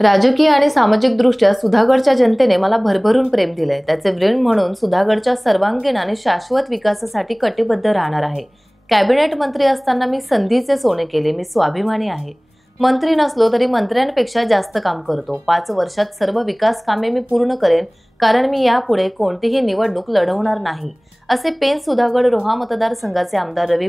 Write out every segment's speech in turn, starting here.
राजकीय आणि सामाजिक दृष्ट्या सुधागडच्या जनतेने मला भरभरून प्रेम दिलंय। त्याचे ऋण म्हणून सुधागडच्या सर्वांगीण आणि शाश्वत विकासासाठी कटिबद्ध राहणार आहे। कॅबिनेट मंत्री असताना मी संधीचे सोने केले। मी स्वाभिमानी आहे। मंत्री नसलो तरी मंत्र्यांपेक्षा जास्त काम करतो। 5 वर्षात सर्व विकास कामे मी पूर्ण करेन, कारण मी यापुढे कोणतीही निवडणूक लढवणार नाही, असे पेन सुधागड रोहा मतदारसंघाचे आमदार रवी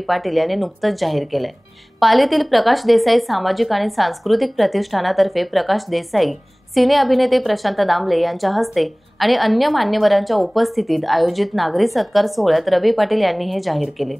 पाटील यांनी नुकतंच जाहीर केलंय। पालीतील प्रकाश देसाई सामाजिक आणि सांस्कृतिक प्रतिष्ठानातर्फे प्रकाश देसाई, सिने अभिनेते प्रशांत दामले यांच्या हस्ते आणि अन्य मान्यवरांच्या उपस्थितीत आयोजित नागरी सत्कार सोहळ्यात रवी पाटील यांनी हे जाहीर केले।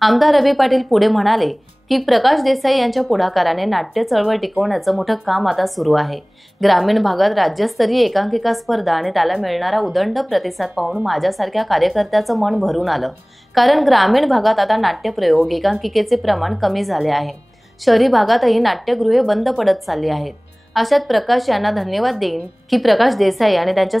आमदार रवी पाटील पुढे म्हणाले की प्रकाश देसाई यांच्या पुढाकाराने नाट्य चळवळ टिकवण्याचं मोठं काम आता सुरू आहे। ग्रामीण भागात राज्यस्तरीय एकांकिका स्पर्धा आणि त्याला मिळणारा उदंड प्रतिसाद पाहून माझ्यासारख्या कार्यकर्त्याचं मन भरून आलं, कारण ग्रामीण भागात आता नाट्यप्रयोग एकांकिकेचे प्रमाण कमी झाले आहे। शहरी भागातही नाट्यगृहे बंद पडत चालली आहेत। अशात प्रकाश यांना धन्यवाद देईन की प्रकाश देसाई आणि त्यांच्या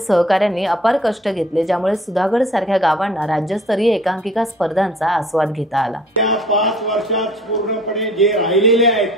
सहकाऱ्यांनी अपार कष्ट घेतले, ज्यामुळे सुधागड सारख्या गावांना राज्यस्तरीय एकांकिका स्पर्धांचा आस्वाद घेता आला। त्या 5 वर्षात पूर्णपणे जे राहिलेले आहेत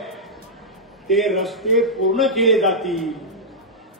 ते रस्ते पूर्ण केले जातील।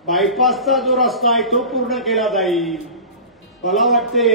बायपासचा जो रस्ता आहे तो पूर्ण केला जाईल। मला वाटते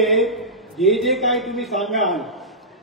जे जे काही तुम्ही सांगाल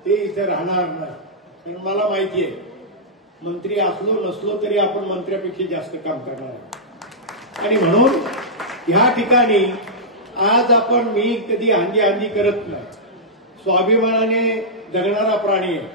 ते इथे राहणार नाही, कारण मला माहिती आहे मंत्री असलो नसलो तरी आपण मंत्र्यापेक्षा जास्त काम करणार आहे। आणि म्हणून ह्या ठिकाणी आज आपण मी कधी हांजी करत नाही, स्वाभिमानाने जगणारा प्राणी आहे।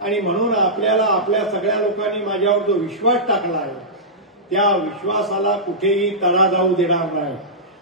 आणि म्हणून आपल्याला आपल्या सगळ्या लोकांनी माझ्यावर जो विश्वास टाकला आहे त्या विश्वासाला कुठेही तडा जाऊ देणार नाही।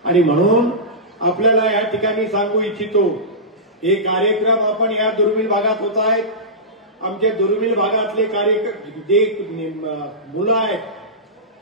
आणि म्हणून आपल्याला या ठिकाणी सांगू इच्छितो, हे कार्यक्रम आपण या दुर्मिळ भागात होत आहेत। आमच्या दुर्मिळ भागातले कार्यक्रम जे मुलं आहेत,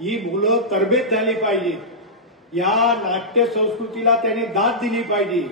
ही मुलं तरबेज झाली पाहिजे, या नाट्य संस्कृतीला त्याने दाद दिली पाहिजे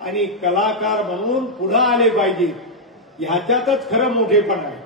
आणि कलाकार म्हणून पुढे आले पाहिजे। ह्याच्यातच खरं मोठेपण आहे।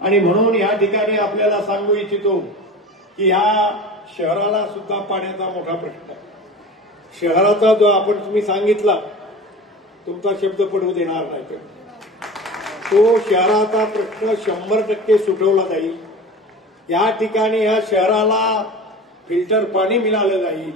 आणि म्हणून या ठिकाणी आपल्याला सांगू इच्छितो की ह्या शहराला सुद्धा पाण्याचा मोठा प्रश्न आहे। शहराचा जो आपण तुम्ही सांगितला, तुमचा शब्द पडू देणार नाही, तो शहराचा प्रश्न 100% सुटवला जाईल। या ठिकाणी या शहराला फिल्टर पाणी मिळालं जाईल।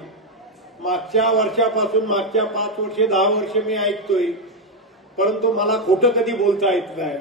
मागच्या वर्षापासून मागच्या 5 वर्षे 10 वर्षे मी ऐकतोय, परंतु मला खोटं कधी बोलता येत नाही।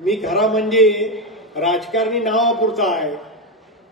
मी खरा म्हणजे राजकारणी नावापुरता आहे,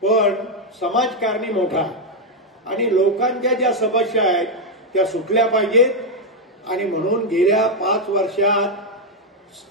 पण समाजकारणी मोठा आहे। आणि लोकांच्या ज्या समस्या आहेत त्या सुटल्या पाहिजेत। आणि म्हणून गेल्या 5 वर्षात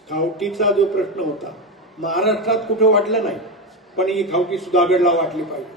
खावटीचा जो प्रश्न होता महाराष्ट्रात कुठं वाटलं नाही, पण ही खावटी सुधागडला वाटली पाहिजे।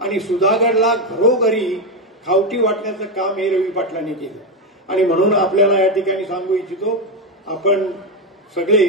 आणि सुधागडला घरोघरी खावटी वाटण्याचं काम हे रवी पाटलांनी केलं। आणि म्हणून आपल्याला या ठिकाणी सांगू इच्छितो, आपण सगळे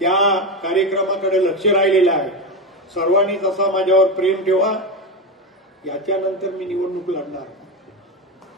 त्या कार्यक्रमाकडे लक्ष राहिलेलं आहे। सर्वांनी तसा माझ्यावर प्रेम ठेवा। याच्यानंतर मी निवडणूक लढणार,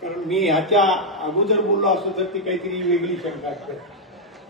कारण मी ह्याच्या अगोदर बोललो असतो तर ती काहीतरी वेगळी शंका असते।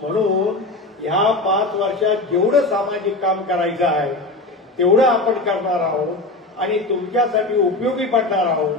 म्हणून ह्या 5 वर्षात जेवढं सामाजिक काम करायचं आहे तेवढं आपण करणार आहोत आणि तुमच्यासाठी उपयोगी पडणार आहोत।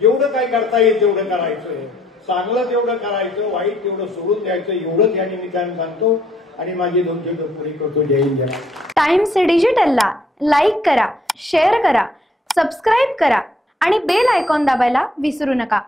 जेवढं काय करता येईल तेवढं करायचं, चांगलं तेवढं करायचं, वाईट तेवढं सोडून द्यायचं, एवढंच या निमित्ताने सांगतो आणि माझी 2 शब्द पुरी करतो। जय हिंद, जय महाराष्ट्र। टाइम्स डिजिटलला लाईक करा, शेअर करा, सबस्क्राईब करा आणि बेल आयकॉन दाबायला विसरू नका।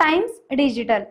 Times digital.